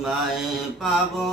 তোমায় পাবো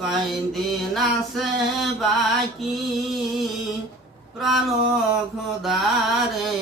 কয়দিন আছে বাকি প্রাণ খোদারে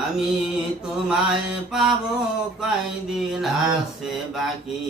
আমি তোমায় পাবো কয়দিন আছে বাকি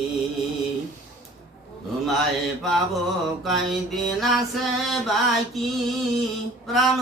তোমায় পাবো কয়দিন আছে বাকি প্রাণ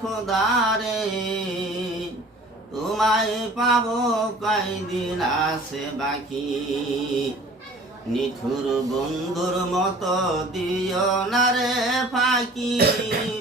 খোদারে তোমায় পাবো কয়দিন আছে বাকি নিঠুর বন্ধুর মতো দিও না রে ফাঁকি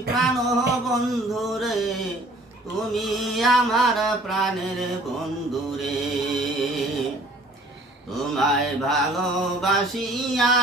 প্রাণ বন্ধুরে তুমি আমার প্রাণের বন্ধুরে তোমায় ভালোবাসিয়া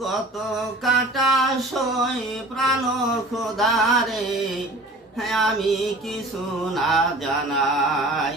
কত কাটা সই প্রাণ খোদারে আমি কিছু না জানাই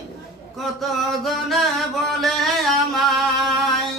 কত জনে বলে আমায়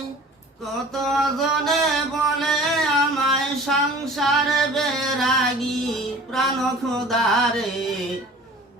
কত জনে বলে আমায় সংসার বেরাগী প্রাণ খোদারে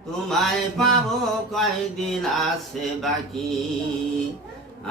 তোমায় পাবো কয়দিন আছে বাকি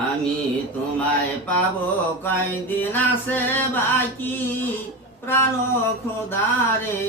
আমি তোমায় পাবো কয়দিন আছে বাকি প্রাণ খোদারে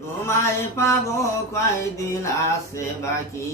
তোমায় পাবো কয়দিন আছে বাকি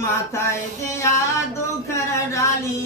মাথায় দিয়া দুঃখের ডালি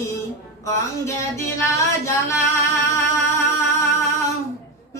অঙ্গে দিলা জানা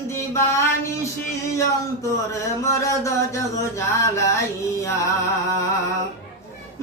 দিবানিশি অন্তরে মরদ জগ জ্বালাইয়া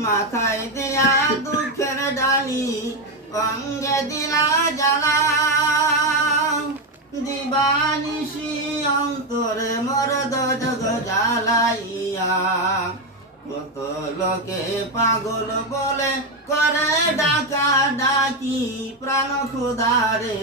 মাথায় দিয়া দুঃখের ডালি অঙ্গে দিলা জানা দিবানিশি অন্তরে মরদ জগ জ্বালাইয়া কত লোকে পাগল বলে করে ডাকা ডাকি প্রাণ খোদারে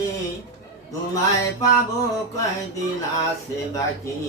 তোমায় পাবো কয়দিন আছে বাকি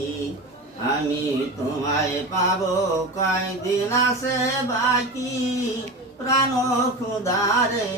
আমি তোমায় পাবো কয়দিন আছে বাকি প্রাণ খোদারে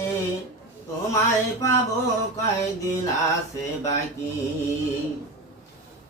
তোমায় পাবো কয়দিন আছে বাকি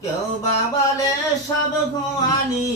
কেউ বাবালে সব খোয়ানি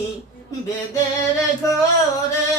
বেদে রেখো রে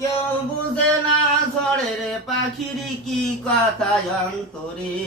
কেউ বুঝে না ঝড়ের পাখির কি কথা অন্তরে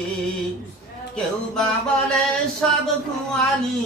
কেউ বাবালে সব খোয়ানি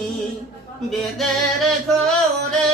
বেদে রেখো রে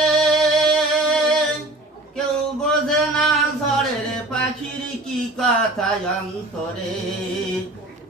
কেউ বোঝে না ঝড়ের পাখির কি কথা অন্তরে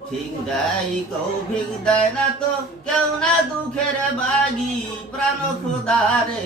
ঠিক দেয় কেউ ভিক দেয় না তো কেউ না দুঃখের বাগি প্রাণ খোদারে